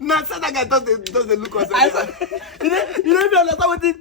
Nah, so that guy doesn't look us. You don't even understand what it.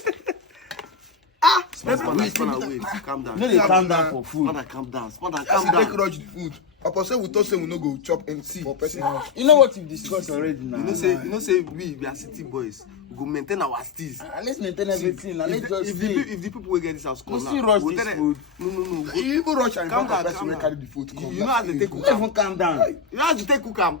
Spana, wait. Calm down. No, they calm down for food. Spana, calm down. Spana, As calm you take down. rush the food. Papa say we thought say we no go chop and see for person house. You know what you've discussed already now. You know say we are city boys. We go maintain our steez. Let's maintain everything. And let's just stay. If the people will get this house, We'll still rush this food. No. You even rush and Calm down, person calm will down. carry the food. Come. You know how they take cook. Don't even calm down. You know how to take cook am.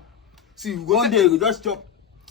See, we go One day we just chop.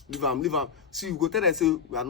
leave am. See, we go tell them say we are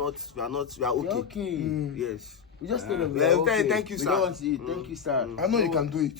okay. Okay. Yes. We just tell them. Yeah, Okay. thank you, We sir. don't want to eat. Thank you, sir. I know you can do it.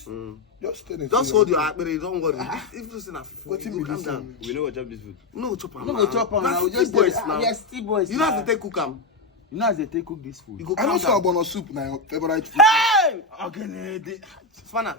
Just tell them. Just hold your heart, but don't worry. If you say na What fufu, you you be calm down. this? We know what job this food. No chop am. No go chop am now. We just boys boys now. We are still boys. You know how now. to take cook am. You know as they take cook this food. You go I calm know down. say ogbono soup na your favorite food. Hey! Okay, Spana.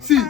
See,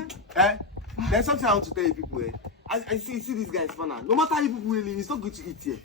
there's something I want to tell you people. I see this guy Spana. No matter how you people really, it's not good to eat here.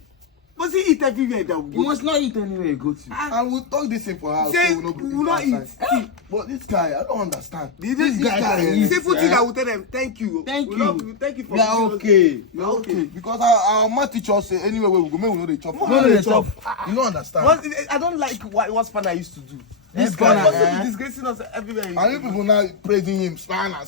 But see, eat everywhere that we You go. must not eat anywhere you go to. And we'll talk this in for house. Say, So we no go we will not eat. outside. See, But this guy, I don't understand. this guy, eh, simple thing I will tell them, thank you. Thank We you. love you. Thank you for We are giving us- okay. You're okay. Because our math teacher say anywhere where we go, we know they chop. No, they chop. You don't understand. What, I don't like what Spana used to do. This guy guy, was disgracing us everywhere. And you people now praising him, Spana.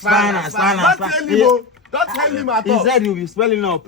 Don't tell him, oh. Don't tell him at all. His head will be swelling up.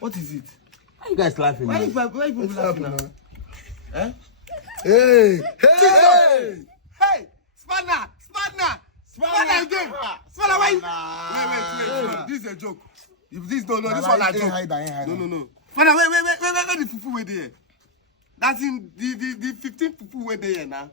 What is it? Why you guys laughing? Why now? you people laughing now? Eh? Hey! Hey! Spana again! Spana, why you? Wait. This is a joke. If this don't know, this one a joke. No. Spana, wait, the fufu wey dey here. That's in the 15 fufu wey dey here now.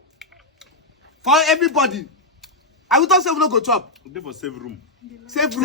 For everybody. I will talk say we no go chop. They for save room. Save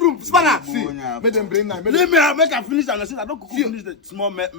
room. Spana, see. Make them bring now. Let me make I finish and I said I don't cook finish the small mess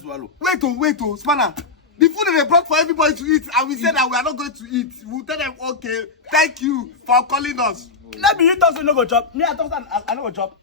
swallow. Wait, Spana. The food that they brought for everybody to eat, and we said that we are not going to eat. We'll tell them, okay, thank you for calling us. Let me eat also no go chop. Me I thought I no go chop.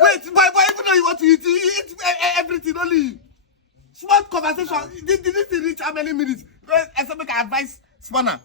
Wait, but even though you want to eat, you eat everything, only you. Small conversation. Did this thing reach how many minutes? I said, make I advise Spana.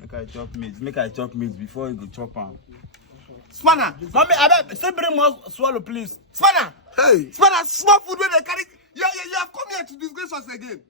Make I chop meat before you go chop am. Spana. Mommy, I beg, still bring more swallow, please. Spana. Hey! Spana, small food where they carry. You have come here to disgrace us again.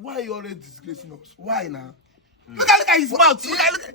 Why you always disgracing us? Why now? Look at his mouth. Look at.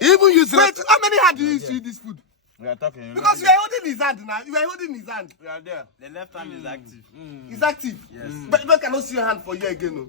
Even you say. Wait, how many hands do you use to eat this food? We are talking. Because you are holding his hand now. You are holding his hand. We are there. The left hand is active. It's active. Yes. But I cannot see your hand for you again. No.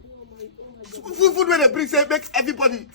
Food where they bring say makes everybody.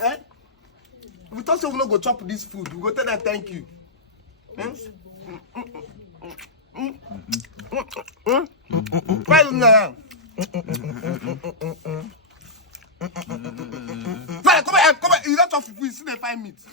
Eh? We thought so we not go chop this food. We go tell them thank you. Why you now? Come here. You don't chop food. You see the 5 minutes.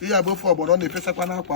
Yeah, but for but on the face one up.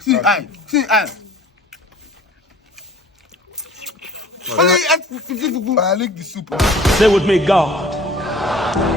See, I. Only eat 50 people. I like the soup. Say with me, God,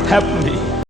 help me.